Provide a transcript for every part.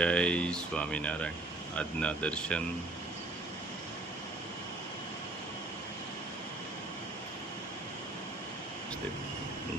જય સ્વામિનારાયણ. આજના દર્શન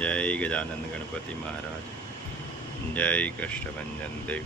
જય ગજાનંદ ગણપતિ મહારાજ, જય કષ્ટભંજન દેવ.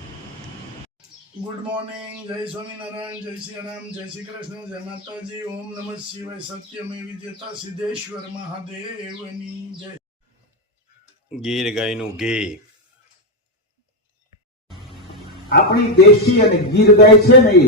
Good morning. જય સ્વામિનારાયણ, જય શ્રી રામ, જય શ્રી કૃષ્ણ, જય માતાજી. ઓમ નમઃ શિવાય. સત્યમે વિદ્યતા સિદ્ધેશ્વર મહાદેવની જય. ગીર ગાયનું ઘી. આપણી દેશી અને ગીર ગાય છે ને એ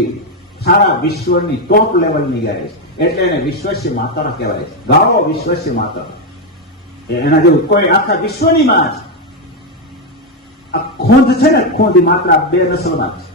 સારા વિશ્વની ટોપ લેવલની ગાય છે, એટલે એને વિશ્વસ્ય માતા કહેવાય છે. ગાળો વિશ્વસ્ય માતા, એના જેવું કોઈ આખા વિશ્વની માં છે. આ ખોંધ છે ને, ખોંધ માત્ર આ બે નસલમાં છે,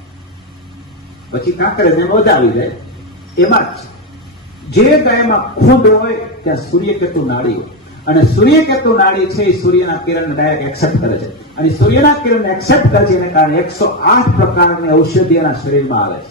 પછી કાંકરેજ એમ વધાવી જાય એમાં જ છે. જે ગાયમાં ખોંધ હોય ત્યાં સૂર્યકેતુ નાડી હોય, અને સૂર્યકેતુ નાડી છે એ સૂર્યના કિરણ ડાયરેક્ટ એક્સેપ્ટ કરે છે, અને સૂર્યના કિરણ એક્સેપ્ટ કરે છે એને કારણે 108 પ્રકારની ઔષધિ એના શરીરમાં આવે છે.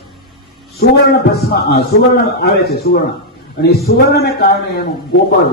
સુવર્ણ ભસ્મ સુવર્ણ આવે છે, સુવર્ણ, અને એ સુવર્ણને કારણે એનું ગોબર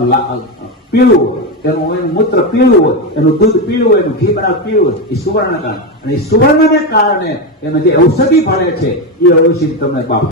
પીળું હોય, એનું મૂત્ર પીળું હોય, એનું દૂધ પીળું હોય, એનું ઘી બનાવ પીળું હોય, એ સુવર્ણને કારણે. અને એ સુવર્ણને કારણે એને જે ઔષધિ ભળે છે એ ઔષધિ તમને બાપ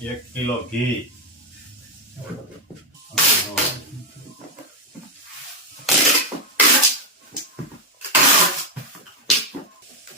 1 કિલો ઘી,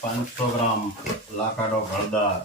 500 ગ્રામ લાકાડો હળદર,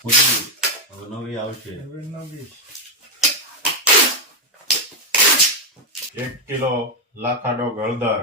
પૂરી હવે નવી આવશે, 1 કિલો લાકાડો હળદર,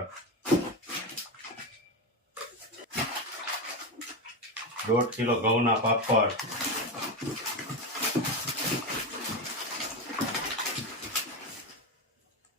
1.5 કિલો ઘઉંના પાપડ,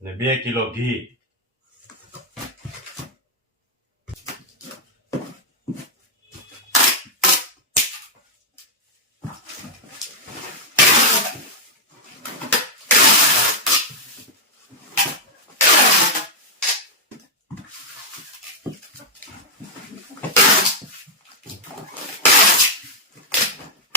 ને 2 કિલો ઘી.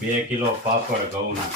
બે કિલો પાપડ ઘઉંના,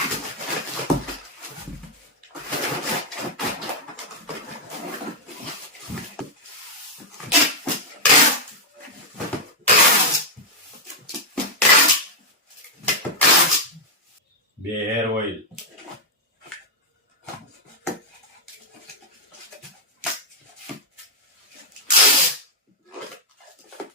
2 હેર ઓઇલ,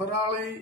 ફરાળી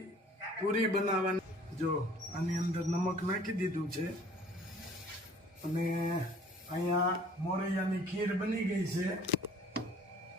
પૂરી બનાવવાની. જો આની અંદર નમક નાખી દીધું છે, અને અહીંયા મોરૈયાની ખીર બની ગઈ છે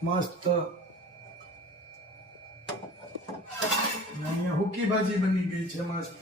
મસ્ત. અહીંયા હુકી ભાજી બની ગઈ છે મસ્ત.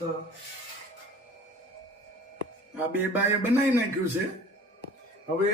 આ બે બાએ બનાવી નાખ્યું છે. હવે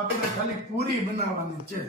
આપણે ખાલી પૂરી બનાવવાની છે.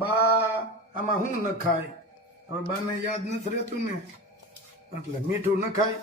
બા આમાં શું નખાય, હવે બાને યાદ નથી રહેતું ને, એટલે મીઠું નખાય,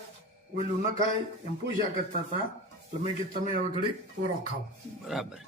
ઓલું નખાય એમ પૂછ્યા કરતા હતા. એટલે મેં કીધું તમે હવે ઘડી પોરો ખાઓ. બરાબર.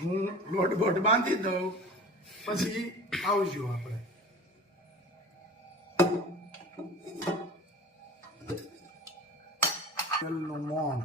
હું લોટ બોટ બાંધી દઉં, પછી આવજો આપણે. તેલનું મોણ,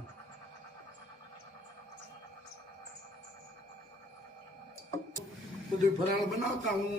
બધું ફરાળ બનાવતા હું.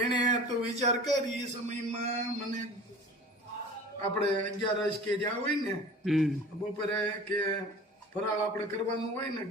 એને તો વિચાર કરી એ સમયમાં મને આપણે 11 કે જ્યાં હોય ને બપોરે કે ફરાળ આપણે કરવાનું હોય ને,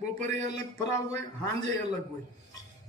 બપોરે અલગ ફરાળ હોય, સાંજે અલગ હોય.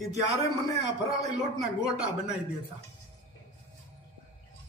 એ ત્યારે મને આ ફરાળી લોટના ગોટા બનાવી દેતા.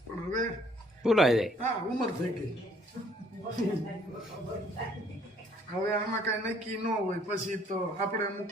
પણ હવે ભૂલાઈ જાય. હા, ઉંમર થઈ ગઈ. હવે આમાં કઈ નક્કી ન હોય, પછી તો આપણે અમુક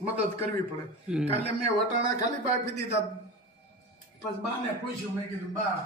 મદદ કરવી પડે. કાલે મેં વટાણા ખાલી પાપી દીધા, પછી બાને પૂછ્યું, મેં કીધું બા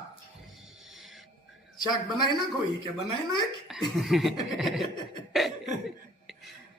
શાક બનાવી નાખો. કે બનાવી નાખ.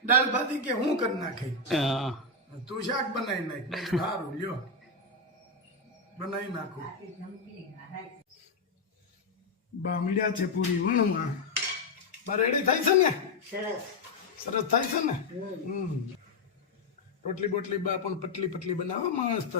દાળ ભાતી કે હું કરી નાખી, તું શાક બનાવી નાખ. મેં કીધું સારું, લ્યો બનાવી નાખું. બા મીડ્યા છે પૂરી વણવા. બા રેડી થાય છે ને? સરસ થાય છે ને? રોટલી બોટલી બા પણ પતલી પતલી બનાવો મસ્ત,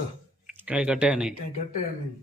કઈ ઘટે નહીં, કઈ ઘટે નહીં.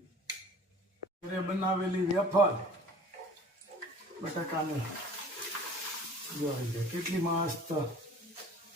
બનાવેલી વેફર બટાકાનું જોઈ કેટલી મસ્ત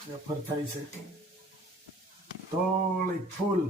વેફર થાય છે, થોડી ફૂલ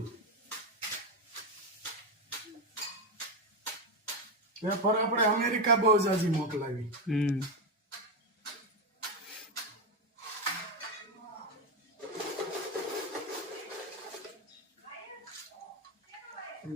વેફર આપણે અમેરિકા બહુ જાજી મોકલાવી.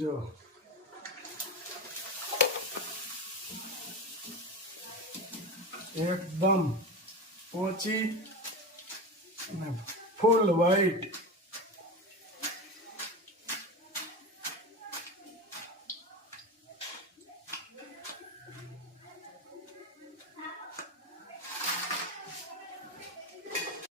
જો એકદમ પોચી અને ફૂલ વ્હાઈટ.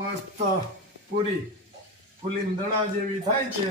મસ્ત પૂરી ફૂલીને દડા જેવી થાય છે.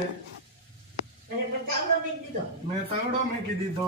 મેં તાવડો મૂકી દીધો.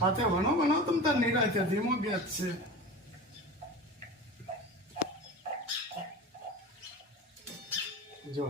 હાથે વણો તમ તાર નિરાતે ધીમો ગેસ છે. જો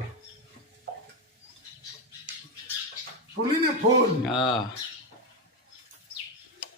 ફૂલીને ફૂલ.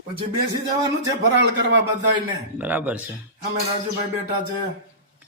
પછી બેસી જવાનું છે ફરાળ કરવા બધાને. બરાબર છે. અમે રાજુભાઈ બેઠા છે.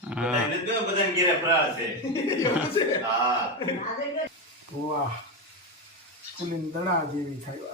બધાને ઘેરે ફરાળ છે. હા. વાહ ફૂલીને દડા જેવી થાય.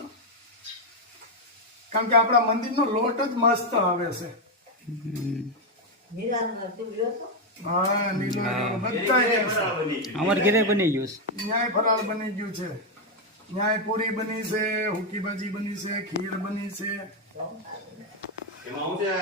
કારણ કે આપણા મંદિરનો લોટ જ મસ્ત આવે છે. હા નીલો બધા અમાર ઘરે બની ગયું છે. ન્યાય ફરાળ બની ગયું છે. ન્યાય પૂરી બની છે, હુકી ભાજી બની છે, ખીર બની છે. એમાં હું છે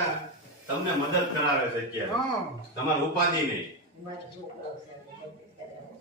તમને મદદ કરાવે છે અત્યારે. હા તમારે ઉપાધિ નહીં.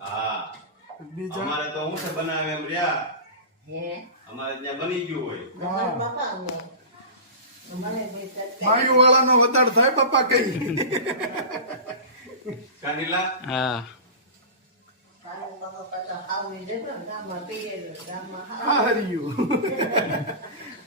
હા બીજા અમારે તો હું છે બનાવે એમ રહ્યા. અમારે ત્યાં બની ગયું હોય. માયુ વાળાનો વધાર થાય પપ્પા કઈ. કાનીલા હા હાર્યું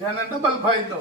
એને ડબલ ફાયદો.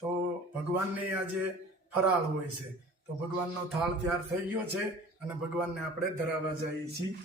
તો ભગવાનની આજે ફરાળ હોય છે, તો ભગવાનનો થાળ તૈયાર થઈ ગયો છે અને ભગવાનને આપણે ધરાવવા જઈએ છીએ.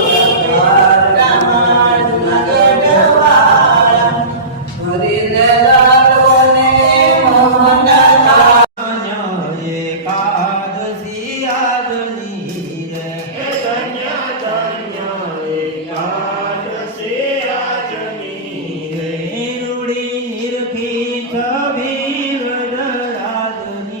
છવી વડરાજની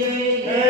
રે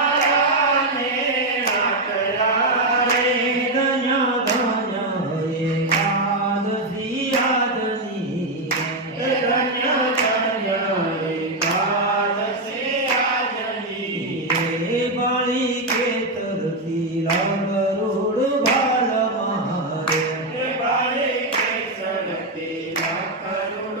કરોડો